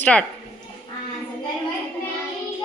Start. आज करमत नाही ग,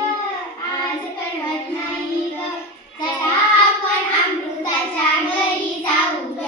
आज करमत नाही ग, चला आपण अमृताच्या घरी जाऊ ग,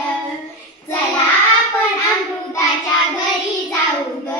चला आपण अमृताच्या घरी जाऊ ग.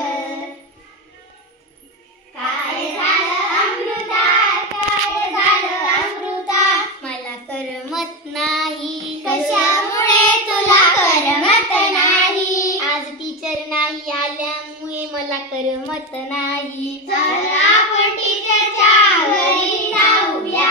काय झालं अमृता, काय झालं अमृता, मला करमत नाही. कशामुळे तुला करमत नाही? आज टीचर नाही आल्यामुळे मला करमत नाही. चला आपण टीचरच्या घरी जाऊया.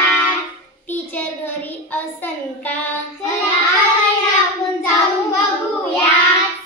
टीचर घरी असन का? चला आपण जाऊन बघूया.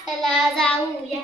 चला जाऊया.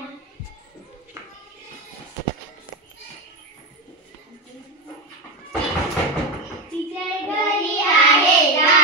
टीचर घरी आहे का?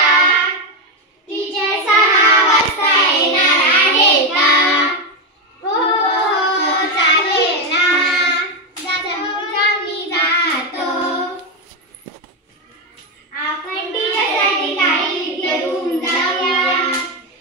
टीचर 6 वाजता येणार आहे का? हो चालेल ना, मी जातो. आपण टीचरसाठी काही घेऊन जाऊया.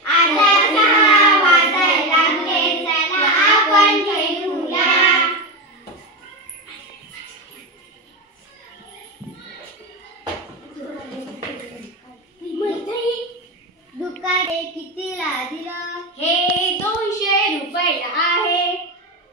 आता 6 वाजायला लागले, चला आपण खेळूया. दुकाने कितीला दिलं? हे 200 रुपयाला आहे.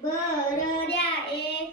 बरं द्या एक.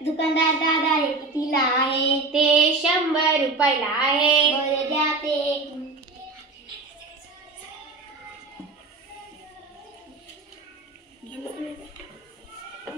दुकानदार दादा हे कितीला आहे? ते 100 रुपयाला आहे. बरं द्या ते एक.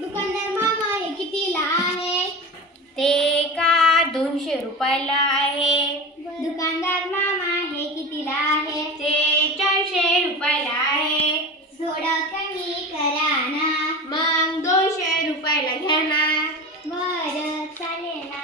दुकानदार मामा हे कितीला आहे? ते का 200 रुपयाला आहे. दुकानदार मामा हे कितीला आहे? ते 400 रुपयाला आहे. थोडं कमी करा ना. मग 200 रुपयाला घ्या ना. बरं चालेल ना.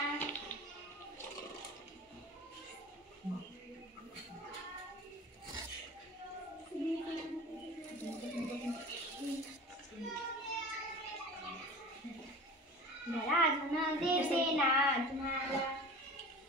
मला अजून देते ना तुम्हाला.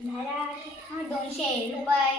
मला 200 रुपये.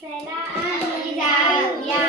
चला आम्ही जाऊया.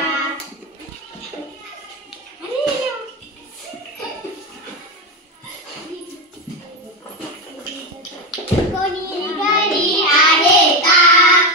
कोणी घरी आहे का?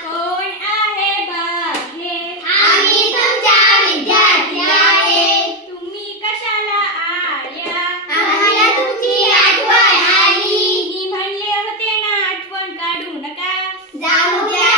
कोण आहे बाहेर? आम्ही तुमच्या विद्यार्थी आहे. तुम्ही कशाला आल्या? आम्हाला तुमची आठवण आली. मी म्हणले होते ना आठवण काढू नका. जाऊ द्या.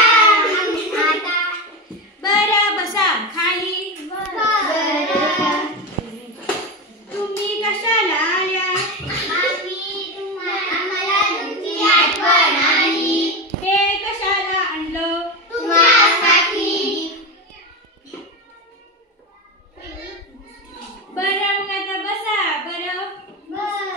आता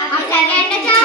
आपल्या सगळ्यांना